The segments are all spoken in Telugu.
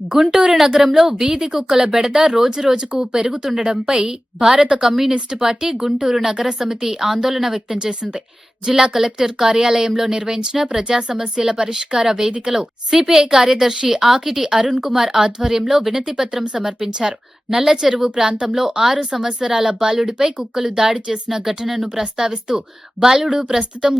గుంటూరు నగరంలో వీధి కుక్కల బెడద రోజురోజుకు పెరుగుతుండటంపై భారత కమ్యూనిస్టు పార్టీ గుంటూరు నగర సమితి ఆందోళన వ్యక్తం చేసింది. జిల్లా కలెక్టర్ కార్యాలయంలో నిర్వహించిన ప్రజా సమస్యల పరిష్కార వేదికలో సిపిఐ కార్యదర్శి ఆకిటి అరుణ్ కుమార్ ఆధ్వర్యంలో వినతిపత్రం సమర్పించారు. నల్ల చెరువు ప్రాంతంలో 6 సంవత్సరాల బాలుడిపై కుక్కలు దాడి చేసిన ఘటనను ప్రస్తావిస్తూ బాలుడు ప్రస్తుతం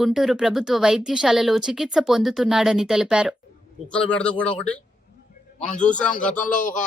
గుంటూరు ప్రభుత్వ వైద్యశాలలో చికిత్స పొందుతున్నాడని తెలిపారు. కుక్కల బెడద కూడా ఒకటి మనం చూసాం. గతంలో ఒక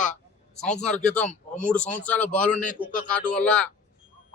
సంవత్సరాల క్రితం 3 సంవత్సరాల బాలుడిని కుక్క కాటు వల్ల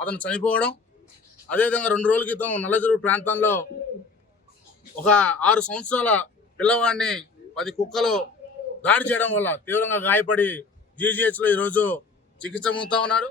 అతను చనిపోవడం, అదేవిధంగా 2 రోజుల క్రితం నల్లచెరువు ప్రాంతంలో ఒక 6 సంవత్సరాల పిల్లవాడిని 10 కుక్కలు దాడి చేయడం వల్ల తీవ్రంగా గాయపడి జీజీహెచ్లో ఈరోజు చికిత్స పొందుతా ఉన్నాడు.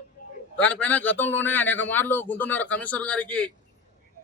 దానిపైన గతంలోనే అనేక మార్లు గుంటూరు కమిషనర్ గారికి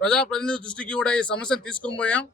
ప్రజాప్రతినిధి దృష్టికి కూడా ఈ సమస్యను తీసుకుని పోయాం.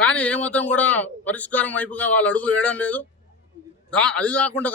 కానీ ఏమాత్రం కూడా పరిష్కారం వైపుగా వాళ్ళు అడుగులు వేయడం లేదు. అది కాకుండా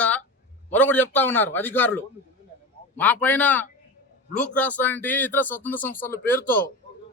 మరొకటి చెప్తా ఉన్నారు అధికారులు, మా పైన బ్లూ క్రాస్ లాంటి ఇతర స్వతంత్ర సంస్థల పేరుతో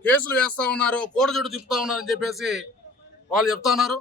కేసులు వేస్తా ఉన్నారు, కోట చుట్టూ తిప్పుతా ఉన్నారు అని చెప్పేసి వాళ్ళు చెప్తా ఉన్నారు.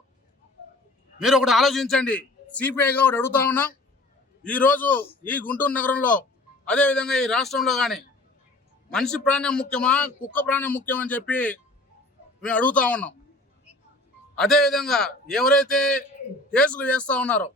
మీరు ఒకటి ఆలోచించండి. సిపిఐగా ఒకటి అడుగుతా ఉన్నాం. ఈరోజు ఈ గుంటూరు నగరంలో, అదేవిధంగా ఈ రాష్ట్రంలో కానీ మనిషి ప్రాణం ముఖ్యమా, కుక్క ప్రాణం ముఖ్యం అని చెప్పి మేము అడుగుతా ఉన్నాం. అదేవిధంగా ఎవరైతే కేసులు వేస్తూ ఉన్నారో,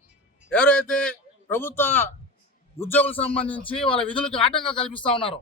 ఎవరైతే ప్రభుత్వ ఉద్యోగులకు సంబంధించి వాళ్ళ విధులకు ఆటంకం కల్పిస్తూ ఉన్నారో,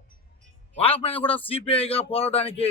వాళ్ళపైన కూడా సిపిఐగా పోరాటానికి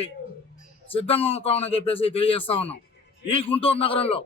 సిద్ధంగా అవుతామని చెప్పేసి తెలియజేస్తా ఉన్నాం. ఈ గుంటూరు నగరంలో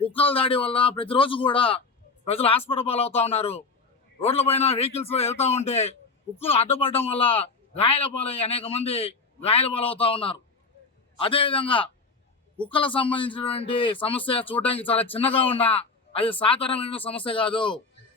కుక్కల దాడి వల్ల ప్రతిరోజు కూడా ప్రజలు హాస్పిటల్ పాలవుతా ఉన్నారు. రోడ్ల పైన వెహికల్స్లో వెళ్తూ ఉంటే కుక్కలు అడ్డుపడడం వల్ల గాయాల పాలయ్యి అనేక మంది గాయాల పాలవుతా ఉన్నారు. అదేవిధంగా కుక్కలకు సంబంధించినటువంటి సమస్య చూడడానికి చాలా చిన్నగా ఉన్నా అది సాధారణమైన సమస్య కాదు.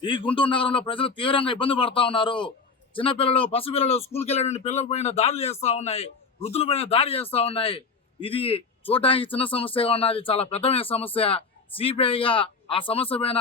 ఈ గుంటూరు నగరంలో ప్రజలు తీవ్రంగా ఇబ్బంది పడతా ఉన్నారు. చిన్నపిల్లలు, పసిపిల్లలు, స్కూల్కి వెళ్ళేటువంటి పిల్లల పైన దాడులు చేస్తూ ఉన్నాయి, వృద్ధుల పైన దాడి చేస్తూ ఉన్నాయి. ఇది చూడడానికి చిన్న సమస్యగా ఉన్నది, చాలా పెద్దమైన సమస్య. సిపిఐగా ఆ సమస్య పైన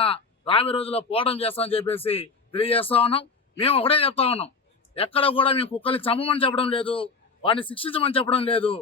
రాబోయే రోజుల్లో పోరాటం చేస్తామని చెప్పేసి తెలియజేస్తా ఉన్నాం. మేము ఒకటే చెప్తా ఉన్నాం, ఎక్కడ కూడా మేము కుక్కల్ని చంపమని చెప్పడం లేదు, వాటిని శిక్షించమని చెప్పడం లేదు.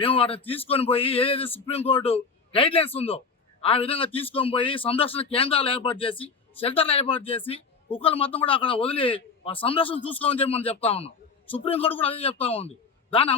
మేము వాటిని తీసుకొని పోయి ఏదైతే సుప్రీంకోర్టు గైడ్ లైన్స్ ఉందో ఆ విధంగా తీసుకొని పోయి సంరక్షణ కేంద్రాలు ఏర్పాటు చేసి, షెల్టర్లు ఏర్పాటు చేసి కుక్కలు మొత్తం కూడా అక్కడ వదిలి వాళ్ళ సంరక్షణ చూసుకోమని చెప్పి మనం చెప్తా ఉన్నాం. సుప్రీంకోర్టు కూడా అదే చెప్తా ఉంది. దాన్ని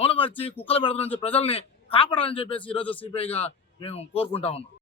అమలుపరచి కుక్కల బెడద నుంచి ప్రజల్ని కాపాడాలని చెప్పేసి ఈరోజు సిపిఐగా మేము కోరుకుంటా ఉన్నాం.